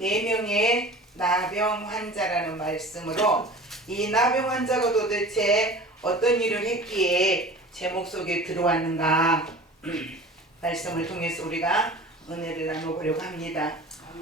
4명의 나병 환자라는 말씀으로 이 나병 환자가 도대체 어떤 일을 했기에 제목 속에 들어왔는가 말씀을 통해서 우리가 은혜를 나눠보려고 합니다.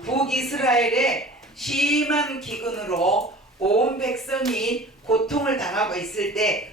북이스라엘의 심한 기근으로 온 백성이 고통을 당하고 있을 때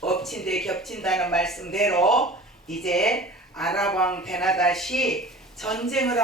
엎친 데 겹친다는 말씀대로 이제 아랍왕 베나닷이 전쟁을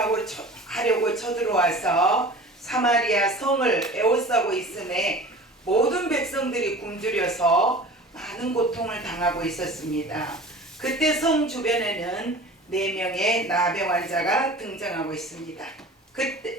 하려고 쳐들어와서 사마리아 성을 에워싸고 있음에 모든 백성들이 굶주려서 많은 고통을 당하고 있었습니다. 그때 성 주변에는 4명의 나병 환자가 등장하고 있습니다.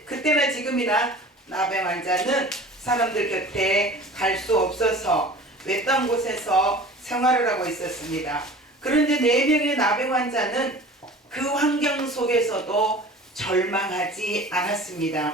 그때나 지금이나 나병 환자는 사람들 곁에 갈 수 없어서 외딴 곳에서 생활을 하고 있었습니다. 그런데 4명의 나병 환자는 그 환경 속에서도 절망하지 않았습니다.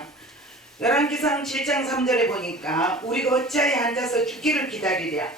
열왕기상 7장 3절에 보니까 우리가 어찌하여 앉아서 죽기를 기다리랴.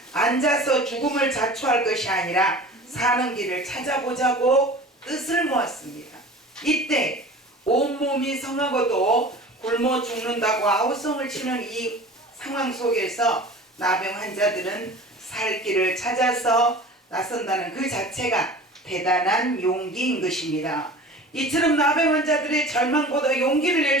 앉아서 죽음을 자초할 것이 아니라 사는 길을 찾아보자고 뜻을 모았습니다. 이때 온몸이 성하고도 굶어 죽는다고 아우성을 치는 이 상황 속에서 나병 환자들은 살 길을 찾아서 나선다는 그 자체가 대단한 용기인 것입니다. 이처럼 나병 환자들의 절망보다 용기를 낼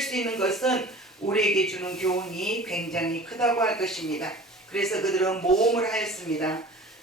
수 있는 것은 우리에게 주는 교훈이 굉장히 크다고 할 것입니다. 그래서 그들은 모험을 하였습니다.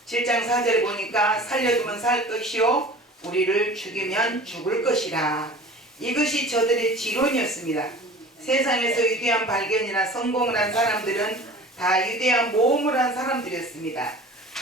7장 4절에 보니까 살려두면 살 것이요 우리를 죽이면 죽을 것이라. 이것이 저들의 지론이었습니다. 세상에서 위대한 발견이나 성공을 한 사람들은 다 위대한 모험을 한 사람들이었습니다.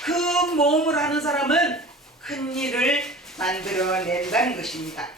그 모험을 하는 사람은 큰 일을 만들어낸다는 것입니다.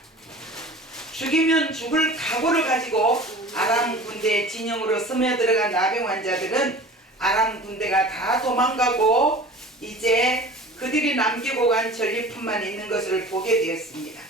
죽이면 죽을 각오를 가지고 아람 군대의 진영으로 스며들어간 나병 환자들은 아람 군대가 다 도망가고 이제 그들이 남기고 간 전리품만 있는 것을 보게 되었습니다.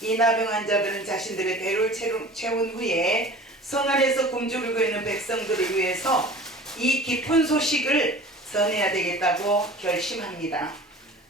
이 나병 환자들은 자신들의 배를 채운 후에 성 안에서 굶주리고 있는 백성들을 위해서 이 기쁜 소식을 전해야 되겠다고 결심합니다.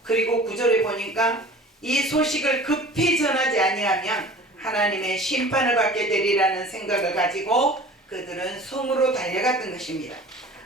그리고 9절에 보니까 이 소식을 급히 전하지 아니하면 하나님의 심판을 받게 되리라는 생각을 가지고 그들은 성으로 달려갔던 것입니다.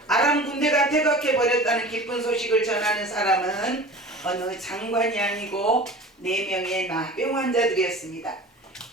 아람 군대가 퇴각해버렸다는 기쁜 소식을 전하는 사람은 어느 장관이 아니고 4명의 나병 환자들이었습니다.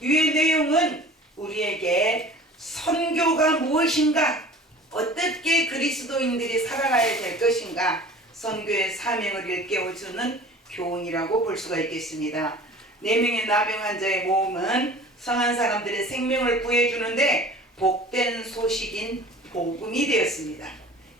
위의 내용은 우리에게 선교가 무엇인가, 어떻게 그리스도인들이 살아가야 될 것인가, 선교의 사명을 일깨워주는 교훈이라고 볼 수가 있겠습니다. 4명의 나병 환자의 모험은 성한 사람들의 생명을 구해주는데 복된 소식인 복음이 되었습니다.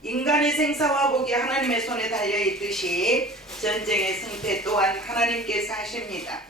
인간의 생사화복이 하나님의 손에 달려있듯이 전쟁의 승패 또한 하나님께서 하십니다.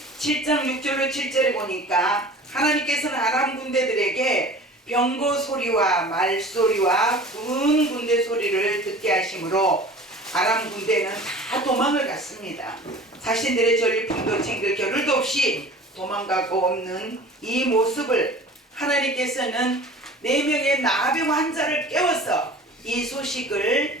7장 6절로 7절에 보니까 하나님께서는 아람 군대들에게 병거 소리와 말소리와 군 군대 소리를 듣게 하시므로 아람 군대는 다 도망을 갔습니다. 자신들의 전리품도 챙길 겨를도 없이 도망가고 없는 이 모습을 하나님께서는 4명의 나병 환자를 깨워서 이 소식을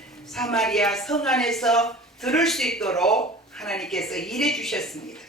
사마리아 성 안에서 들을 수 있도록 하나님께서 일해 주셨습니다.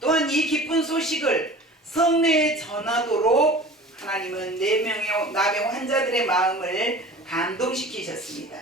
또한 이 기쁜 소식을 성내에 전하도록 하나님은 4명의 나병 환자들의 마음을 감동시키셨습니다.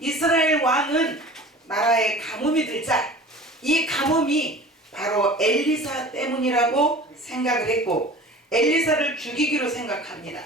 이스라엘 왕은 나라에 가뭄이 들자 이 가뭄이 바로 엘리사 때문이라고 생각을 했고 엘리사를 죽이기로 생각합니다.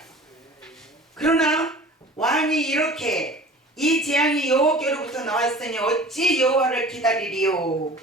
그러나 왕이 이렇게 이 재앙이 여호와께로부터 나왔으니 어찌 여호와를 기다리리요.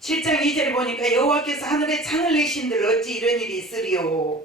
7장 2절에 보니까 여호와께서 하늘에 창을 내신들 어찌 이런 일이 있으리요.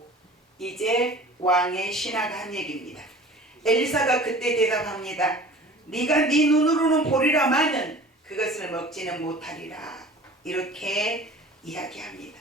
이제 왕의 신하가 한 얘기입니다. 엘리사가 그때 대답합니다. 네가 네 눈으로는 보리라마는 그것을 먹지는 못하리라. 이렇게 이야기합니다.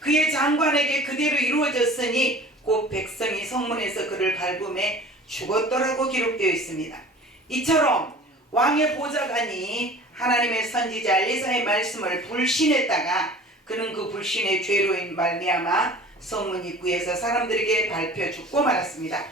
그의 장관에게 그대로 이루어졌으니 곧 백성이 성문에서 그를 밟음에 죽었더라고 기록되어 있습니다. 이처럼 왕의 보좌관이 하나님의 선지자 엘리사의 말씀을 불신했다가 그는 그 불신의 죄로 말미암아 성문 입구에서 사람들에게 밟혀 죽고 말았습니다.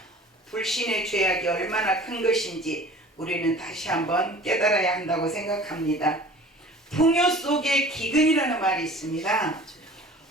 불신의 죄악이 얼마나 큰 것인지 우리는 다시 한번 깨달아야 한다고 생각합니다. 풍요 속의 기근이라는 말이 있습니다.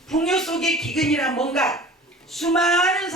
풍요 속의 기근이란 뭔가 수많은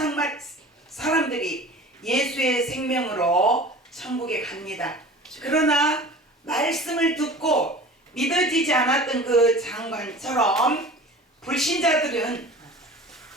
사람들이 예수의 생명으로 천국에 갑니다. 그러나 말씀을 듣고 믿어지지 않았던 그 장관처럼 불신자들은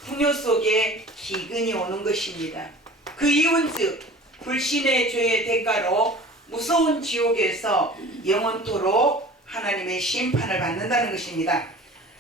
풍요 속에 기근이 오는 것입니다. 그 이유는즉 불신의 죄의 대가로 무서운 지옥에서 영원토록 하나님의 심판을 받는다는 것입니다.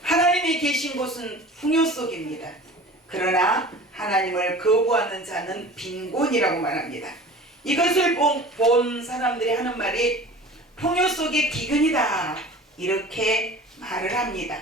하나님이 계신 곳은 풍요 속입니다. 그러나 하나님을 거부하는 자는 빈곤이라고 말합니다. 이것을 본 사람들이 하는 말이 풍요 속의 기근이다, 이렇게 말을 합니다.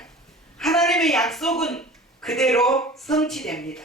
하나님의 약속은 그대로 성취됩니다.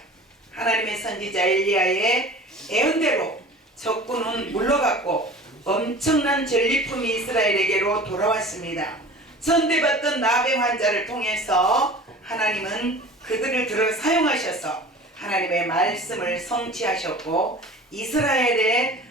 하나님의 선지자 엘리야의 예언대로 적군은 물러갔고 엄청난 전리품이 이스라엘에게로 돌아왔습니다. 전대받던 나병 환자를 통해서 하나님은 그들을 들어 사용하셔서 하나님의 말씀을 성취하셨고 이스라엘의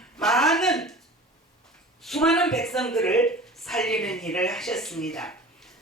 수많은 백성들을 살리는 일을 하셨습니다.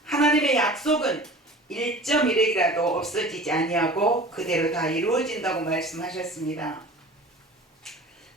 하나님의 약속은 1.1핵이라도 없어지지 아니하고 그대로 다 이루어진다고 말씀하셨습니다.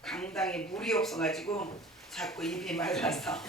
강당에 물이 없어가지고 자꾸 입이 말라서.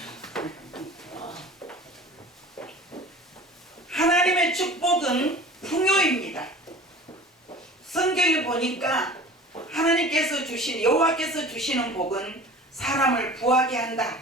하나님의 축복은 풍요입니다. 성경에 보니까 하나님께서 여호와께서 주시는 복은 사람을 부하게 한다.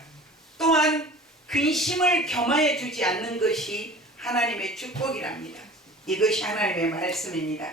또한 근심을 겸하여 주지 않는 것이 하나님의 축복이랍니다. 이것이 하나님의 말씀입니다.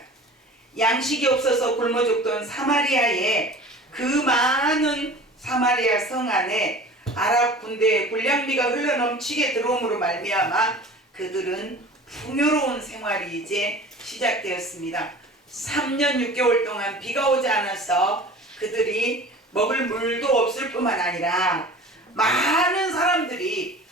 양식이 없어서 굶어 죽던 사마리아의 그 많은 사마리아 성 안에 아랍 군대의 군량미가 흘러넘치게 들어옴으로 말미암아 그들은 풍요로운 생활이 이제 시작되었습니다. 3년 6개월 동안 비가 오지 않아서 그들이 먹을 물도 없을 뿐만 아니라 많은 사람들이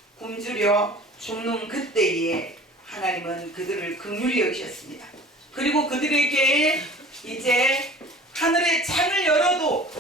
굶주려 죽는 그때에 하나님은 그들을 긍휼히 여기셨습니다. 그리고 그들에게 이제 하늘의 창을 열어도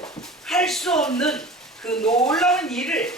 할 수 없는 그 놀라운 일을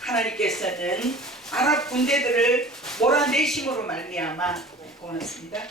하나님께서는 아랍 군대들을 몰아내심으로 말미암아, 고맙습니다.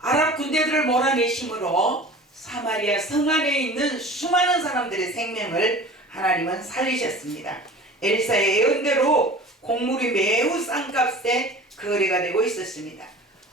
아랍 군대들을 몰아내심으로 사마리아 성 안에 있는 수많은 사람들의 생명을 하나님은 살리셨습니다. 엘사의 예언대로 곡물이 매우 싼 값에 거래가 되고 있었습니다.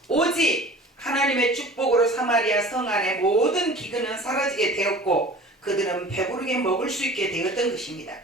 오직 하나님의 축복으로 사마리아 성 안의 모든 기근은 사라지게 되었고 그들은 배부르게 먹을 수 있게 되었던 것입니다.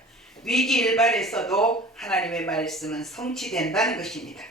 위기 일반에서도 하나님의 말씀은 성취된다는 것입니다.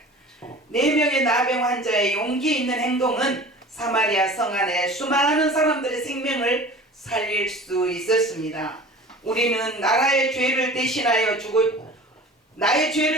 4명의 나병 환자의 용기 있는 행동은 사마리아 성 안에 수많은 사람들의 생명을 살릴 수 있었습니다. 우리는 나의 죄를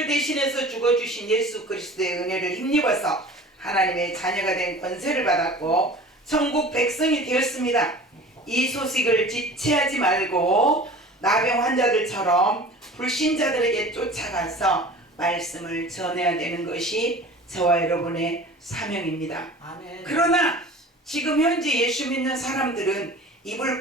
대신해서 죽어주신 예수 그리스도의 은혜를 힘입어서 하나님의 자녀가 된 권세를 받았고 천국 백성이 되었습니다. 이 소식을 지체하지 말고 나병 환자들처럼 불신자들에게 쫓아가서 말씀을 전해야 되는 것이 저와 여러분의 사명입니다. 아멘. 그러나 지금 현재 예수 믿는 사람들은 입을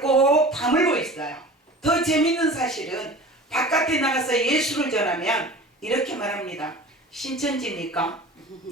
꼭 다물고 있어요. 더 재밌는 사실은 바깥에 나가서 예수를 전하면 이렇게 말합니다. 신천지입니까?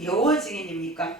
여호와 증인입니까?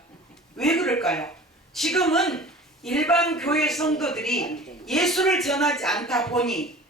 왜 그럴까요? 지금은 일반 교회 성도들이 예수를 전하지 않다 보니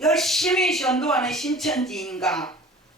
열심히 전도하는 신천지인가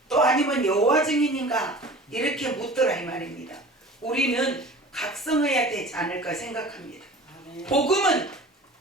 또 아니면 여호와 증인인가 이렇게 묻더라 이 말입니다. 우리는 각성해야 되지 않을까 생각합니다. 복음은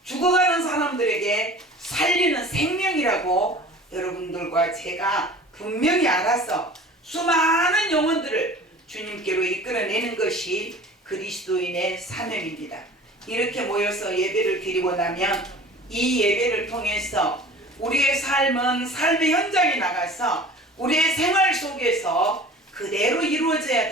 죽어가는 사람들에게 살리는 생명이라고 여러분들과 제가 분명히 알아서 수많은 영혼들을 주님께로 이끌어내는 것이 그리스도인의 사명입니다. 이렇게 모여서 예배를 드리고 나면 이 예배를 통해서 우리의 삶은 삶의 현장에 나가서 우리의 생활 속에서 그대로 이루어져야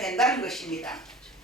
된다는 것입니다.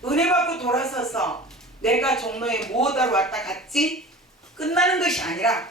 은혜 받고 돌아서서 내가 종로에 무엇하러 왔다 갔지? 끝나는 것이 아니라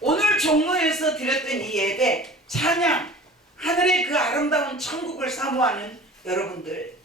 오늘 종로에서 드렸던 이 예배, 찬양, 하늘의 그 아름다운 천국을 사모하는 여러분들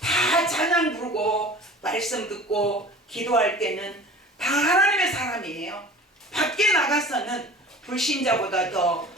다 찬양 부르고 말씀 듣고 기도할 때는 다 하나님의 사람이에요. 밖에 나가서는 불신자보다 더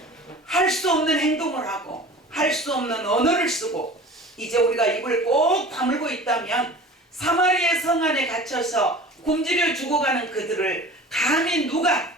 할 수 없는 행동을 하고 할 수 없는 언어를 쓰고 이제 우리가 입을 꼭 다물고 있다면 사마리아 성 안에 갇혀서 굶주려 죽어가는 그들을 감히 누가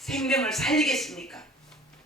생명을 살리겠습니까?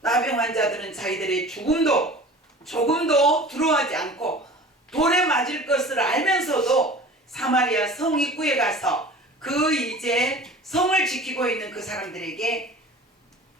나병 환자들은 자기들의 죽음도 조금도 두려워하지 않고 돌에 맞을 것을 알면서도 사마리아 성 입구에 가서 그 이제 성을 지키고 있는 그 사람들에게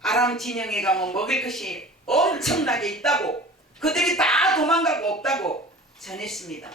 아람 진영에 가면 먹을 것이 엄청나게 있다고, 그들이 다 도망가고 없다고 전했습니다.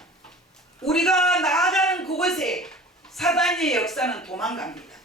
우리가 나아가는 그곳에 사단의 역사는 도망갑니다.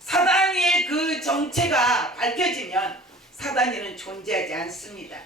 사단의 그 정체가 밝혀지면 사단이는 존재하지 않습니다.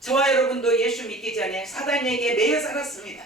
저와 여러분도 예수 믿기 전에 사단에게 매여 살았습니다.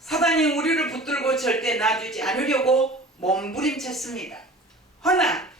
사단이 우리를 붙들고 절대 놔주지 않으려고 몸부림쳤습니다. 허나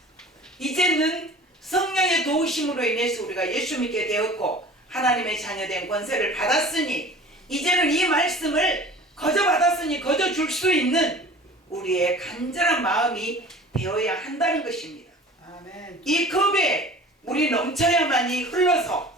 이제는 성령의 도우심으로 인해서 우리가 예수 믿게 되었고 하나님의 자녀된 권세를 받았으니 이제는 이 말씀을 거저 받았으니 거저 줄 수 있는 우리의 간절한 마음이 되어야 한다는 것입니다. 아멘. 이 컵에 물이 넘쳐야만이 흘러서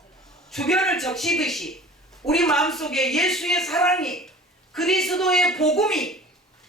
주변을 적시듯이 우리 마음속에 예수의 사랑이, 그리스도의 복음이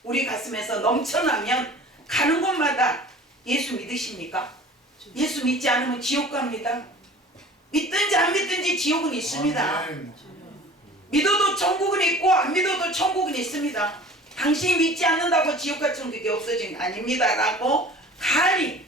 우리 가슴에서 넘쳐나면 가는 곳마다 예수 믿으십니까? 예수 믿지 않으면 지옥 갑니다. 믿든지 안 믿든지 지옥은 있습니다. 아멘. 믿어도 천국은 있고 안 믿어도 천국은 있습니다. 당신이 믿지 않는다고 지옥과 천국이 없어진 거 아닙니다 라고 감히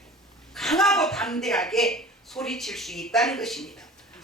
강하고 담대하게 소리칠 수 있다는 것입니다.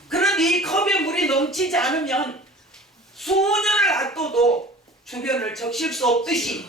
그런데 이 컵에 물이 넘치지 않으면 수년을 놔둬도 주변을 적실 수 없듯이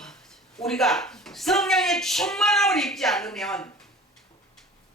우리가 성령의 충만함을 입지 않으면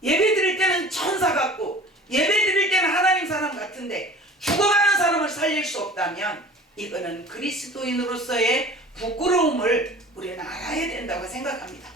예배 드릴 때는 천사 같고 예배 드릴 때는 하나님 사람 같은데 죽어가는 사람을 살릴 수 없다면 이거는 그리스도인으로서의 부끄러움을 우리는 알아야 된다고 생각합니다.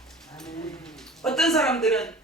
어떤 사람들은,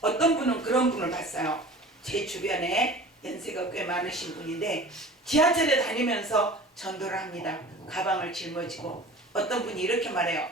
어떤 분은 그런 분을 봤어요. 제 주변에 연세가 꽤 많으신 분인데 지하철에 다니면서 전도를 합니다. 가방을 짊어지고 어떤 분이 이렇게 말해요.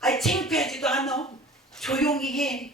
아이 창피하지도 않아. 조용히 해.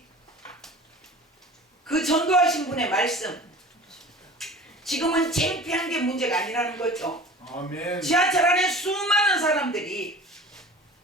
그 전도하신 분의 말씀, 지금은 창피한 게 문제가 아니라는 거죠. 아멘. 지하철 안에 수많은 사람들이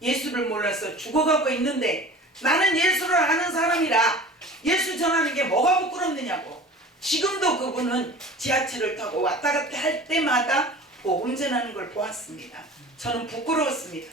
예수를 몰라서 죽어가고 있는데 나는 예수를 아는 사람이라 예수 전하는 게 뭐가 부끄럽느냐고. 지금도 그분은 지하철을 타고 왔다 갔다 할 때마다 복음 전하는 걸 보았습니다. 저는 부끄러웠습니다.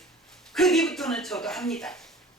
그 뒤부터는 저도 합니다.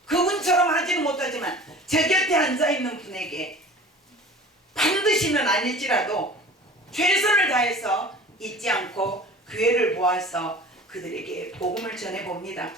그분처럼 하지는 못하지만 제 곁에 앉아있는 분에게 반드시는 아닐지라도 최선을 다해서 잊지 않고 기회를 모아서 그들에게 복음을 전해봅니다.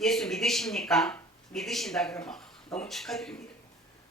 예수 믿으십니까? 믿으신다 그러면 너무 축하드립니다.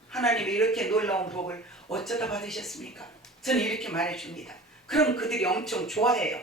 하나님이 이렇게 놀라운 복을 어쩌다 받으셨습니까? 저는 이렇게 말해줍니다. 그럼 그들이 엄청 좋아해요.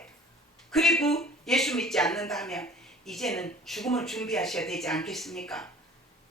그리고 예수 믿지 않는다 하면 이제는 죽음을 준비하셔야 되지 않겠습니까?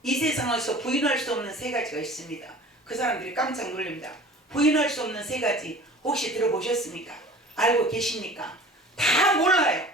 이 세상에서 부인할 수 없는 세 가지가 있습니다. 그 사람들이 깜짝 놀랍니다. 부인할 수 없는 세 가지 혹시 들어보셨습니까? 알고 계십니까? 다 몰라요.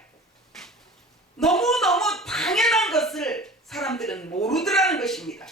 너무너무 당연한 것을 사람들은 모르더라는 것입니다.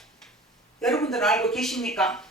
여러분들은 알고 계십니까?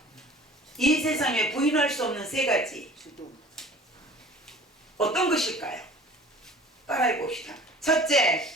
이 세상에 부인할 수 없는 세 가지 어떤 것일까요? 따라해 봅시다. 첫째,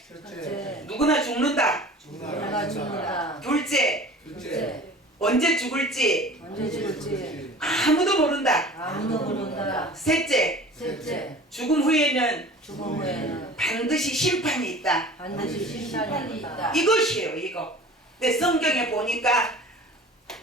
누구나 죽는다. 누구나 죽는다. 둘째, 둘째, 언제 죽을지 언제 죽을지 아무도 모른다. 아무도 모른다. 셋째, 셋째, 죽음 후에는 죽음 후에는 반드시 심판이 있다. 반드시 심판이 있다. 이것이에요, 이거. 근데 성경에 보니까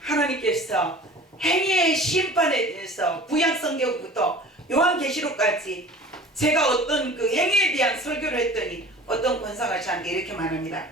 하나님께서 행위의 심판에 대해서 구약성경부터 요한계시록까지 제가 어떤 그 행위에 대한 설교를 했더니 어떤 권사가 저한테 이렇게 말합니다.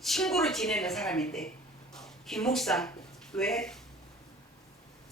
친구로 지내는 사람인데 김 목사, 왜?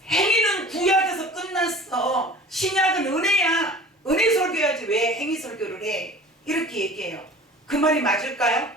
행위는 구약에서 끝났어. 신약은 은혜야. 은혜 설교해야지 왜 행위 설교를 해? 이렇게 얘기해요. 그 말이 맞을까요?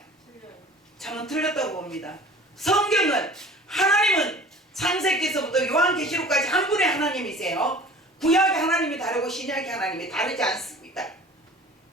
저는 틀렸다고 봅니다. 성경은, 하나님은 창세기에서부터 요한계시록까지 한 분의 하나님이세요. 구약의 하나님이 다르고 신약의 하나님이 다르지 않습니다.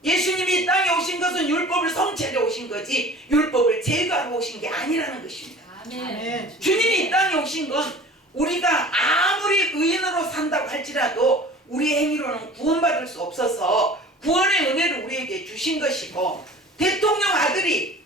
예수님이 이 땅에 오신 것은 율법을 성취하려 오신 거지 율법을 제거하러 오신 게 아니라는 것입니다. 아멘. 주님이 이 땅에 오신 건 우리가 아무리 의인으로 산다고 할지라도 우리의 행위로는 구원받을 수 없어서 구원의 은혜를 우리에게 주신 것이고, 대통령 아들이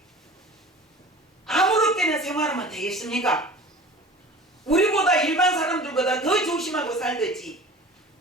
아무렇게나 생활하면 되겠습니까? 우리보다 일반 사람들보다 더 조심하고 살듯이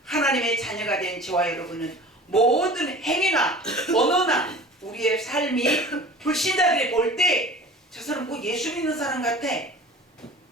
하나님의 자녀가 된 저와 여러분은 모든 행위나 언어나 우리의 삶이 불신자들이 볼 때 저 사람 뭐 예수 믿는 사람 같아,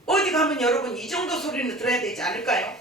어디 가면 여러분 이 정도 소리는 들어야 되지 않을까요?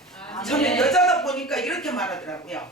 저는 여자다 보니까 이렇게 말하더라고요.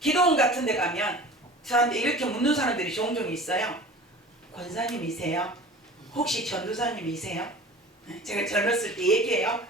기도원 같은 데 가면 저한테 이렇게 묻는 사람들이 종종 있어요. 권사님이세요? 혹시 전도사님이세요? 제가 젊었을 때 얘기해요.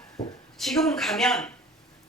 지금은 가면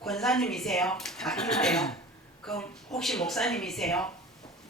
권사님이세요? 아닌데요. 그럼 혹시 목사님이세요?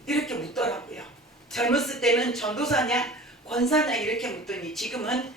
이렇게 묻더라고요. 젊었을 때는 전도사냐 권사냐 이렇게 묻더니 지금은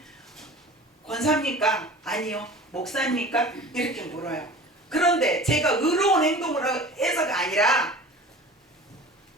권사입니까? 아니요. 목사입니까? 이렇게 물어요. 그런데 제가 의로운 행동을 해서가 아니라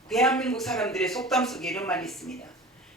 대한민국 사람들의 속담 속에 이런 말이 있습니다.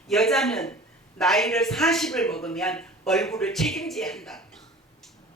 여자는 나이를 40을 먹으면 얼굴을 책임져야 한다.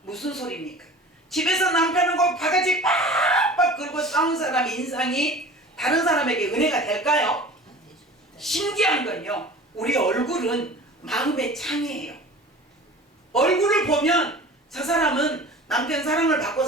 무슨 소리입니까? 집에서 남편하고 바가지 빡빡 긁고 싸운 사람 인상이 다른 사람에게 은혜가 될까요? 신기한 건요, 우리 얼굴은 마음의 창이에요. 얼굴을 보면 저 사람은 남편 사랑을 받고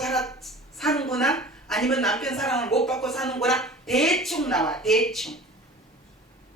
사는구나, 아니면 남편 사랑을 못 받고 사는구나, 대충 나와. 대충.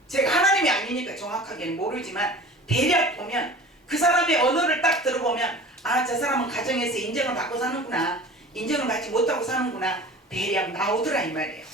제가 하나님이 아니니까 정확하게는 모르지만 대략 보면 그 사람의 언어를 딱 들어보면 아, 저 사람은 가정에서 인정을 받고 사는구나, 인정을 받지 못하고 사는구나, 대략 나오더라 이 말이에요.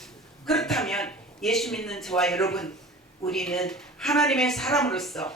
그렇다면 예수 믿는 저와 여러분, 우리는 하나님의 사람으로서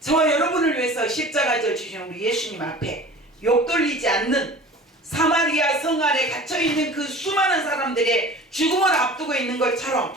저와 여러분을 위해서 십자가 져 주신 우리 예수님 앞에 욕 돌리지 않는, 사마리아 성 안에 갇혀있는 그 수많은 사람들의 죽음을 앞두고 있는 것처럼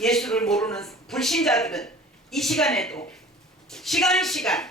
예수를 모르는 불신자들은 이 시간에도 시간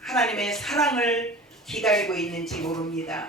하나님의 사랑을 기다리고 있는지 모릅니다.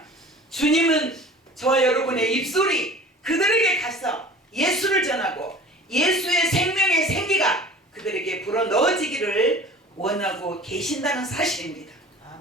주님은 저와 여러분의 입술이 그들에게 가서 예수를 전하고 예수의 생명의 생기가 그들에게 불어넣어지기를 원하고 계신다는 사실입니다.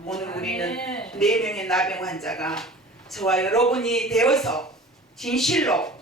오늘 우리는 4명의 나병 환자가 저와 여러분이 되어서 진실로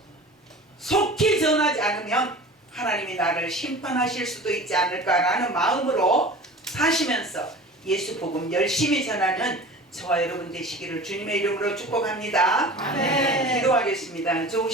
속히 전하지 않으면 하나님이 나를 심판하실 수도 있지 않을까라는 마음으로 사시면서 예수 복음 열심히 전하는 저와 여러분 되시기를 주님의 이름으로 축복합니다. 아멘. 기도하겠습니다. 좋으신